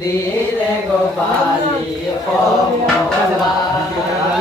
দিলে গো বালি কমলা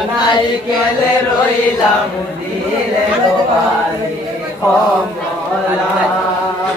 নারিকেল রইলাম দিলে গো বালি কমলা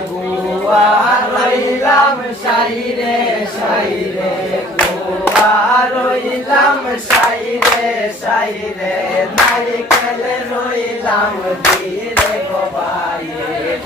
গুয়া রইলাম সাইরে সাইরে গুয়া রইলাম সাইরে সাইরে নারিকেল রইলাম দিলে গো বালি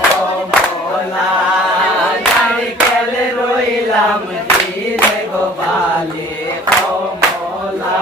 কমলা নারিকেল রইলাম দিলে গো বালি কমলা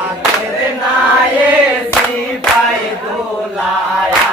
আগের নায়ে সিপাই দোলা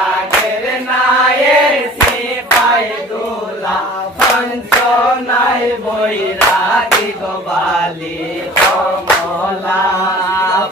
আগের নায়ে সিপাই দোলা পঞ্চ নাই বৈরাগী গো বালি কমলা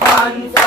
পঞ্চ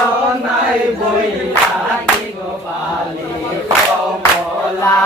নাই বৈরাগী গো বালি কমলা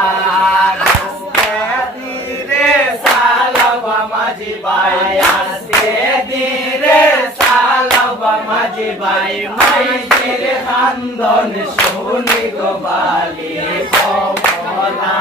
মাঝি ভাই আস্তে ধীরে সালাব মাঝি ভাই মাইজির খান্দন শুনি গো বালি কমলা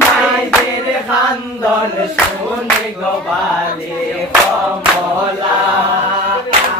মাইজির খান্দন শুনি গো বালি কমলা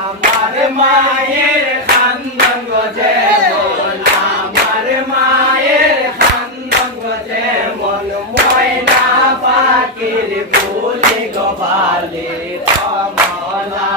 আমার মায়ের খান্দন গো যেমন আমার মায়ের খান্দন গো যেমন ময়না পাখির বলি গো বালি কমলা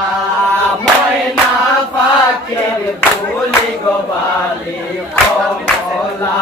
ময়না পাখির বলি গো বালি কমলা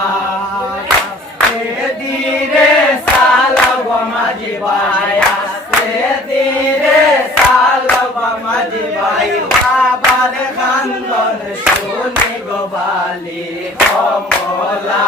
ধীরে সালাব মাঝি ভাই আস্তে ধীরে সালাব মাঝি ভাই বাবার খান্দন শুনি গো বালি কমলা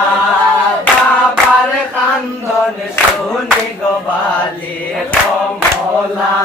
বাবার খান্দন শুনি গো বালি কমলা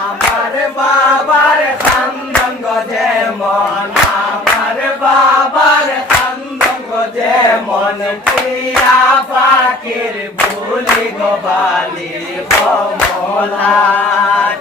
আমার বাবার খান্দন গো যেমন আমার বাবার খান্দন গো যেমন টিয়া পাখির বলি গো বালি কমলা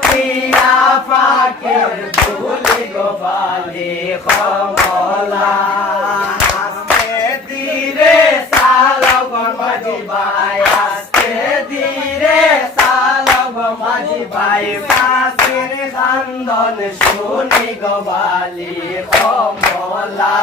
টিয়া পাখির বলি গো বালি কমলা ধীরে সালাব মাঝি ভাই আস্তে ধীরে সালাব মাঝি ভাই পাখির খান্দন শুনি গো বালি কমলা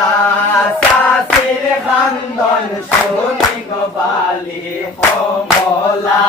শাশির খান্দন শুনি গো বালি কমলা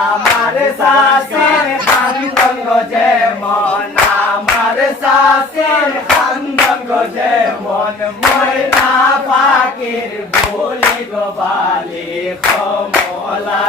আমার শাশির খান্দন গো যেমন আমার শাশির খান্দন গো যেমন ময়না পাখির বলি গো বালি কমলা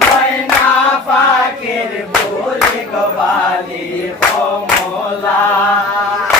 ময়না পাখির বলি গো বালি কমলা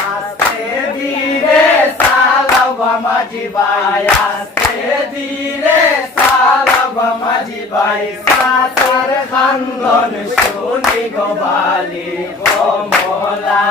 আস্তে ধীরে সালাব মাঝি ভাই আস্তে ধীরে সালাব মাঝি ভাই শাশির খান্দন শুনি গো বালি কমলা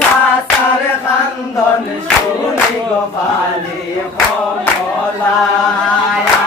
শাশির খান্দন শুনি গো বালি কমলা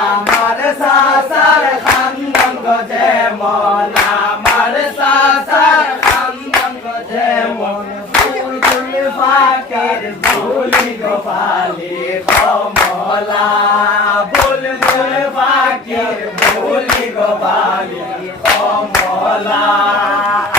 আমার শাশির খান্দন গো যেমন আমার শাশির খান্দন গো যেমন বুলবুল পাখির বলি গো বালি কমলা বুলবুল পাখির বলি গো বালি কমলা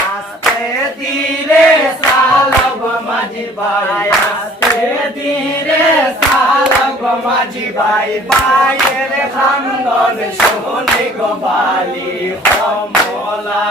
আস্তে ধীরে সালাব মাঝি ভাই আস্তে ধীরে সালাব মাঝি ভাই ভাইয়ের খান্দন শুনি গো বালি কমলা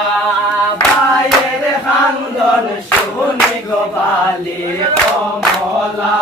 ভাইয়ের খান্দন শুনি গো বালি কমলা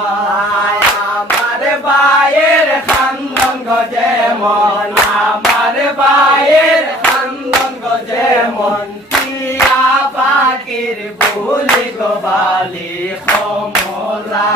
আমার ভাইয়ের খান্দন গো যেমন আমার ভাইয়ের খান্দন গো যেমন টিয়া পাখির বলি গো বালি কমলা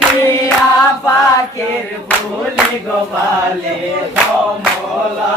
টিয়া পাখির বলি গো বালি কমলা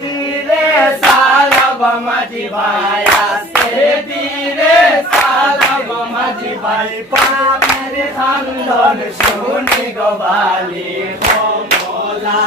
ধীরে সালাব মাঝি ভাই আস্তে ধীরে সালাব মাঝি ভাই পাখির খান্দন শুনি গো বালি কমলা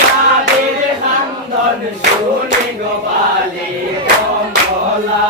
বাবির খান্দন শুনি গো বালি কমলা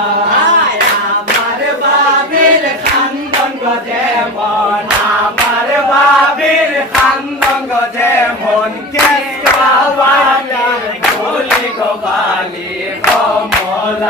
আমার বাবির খান্দন গো যেমন আমার বাবির খান্দন গো যেমন কেষ্টবালা বলি গো বালি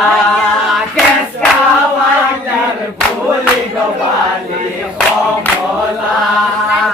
কমলা কেসকা বাইলার ফুলি গো বালি কমলা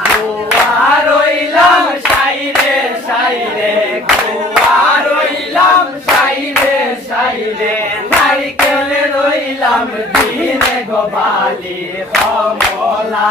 গুয়া রইলাম সাইরে সাইরে গুয়া রইলাম সাইরে সাইরে নারিকেল রইলাম দিনে গো বালি কমলা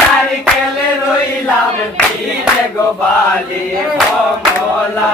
নারিকেল রইলাম দিনে গো বালি কমলা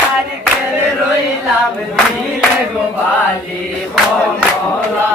নারিকেল রইলাম দিনে গো বালি কমলা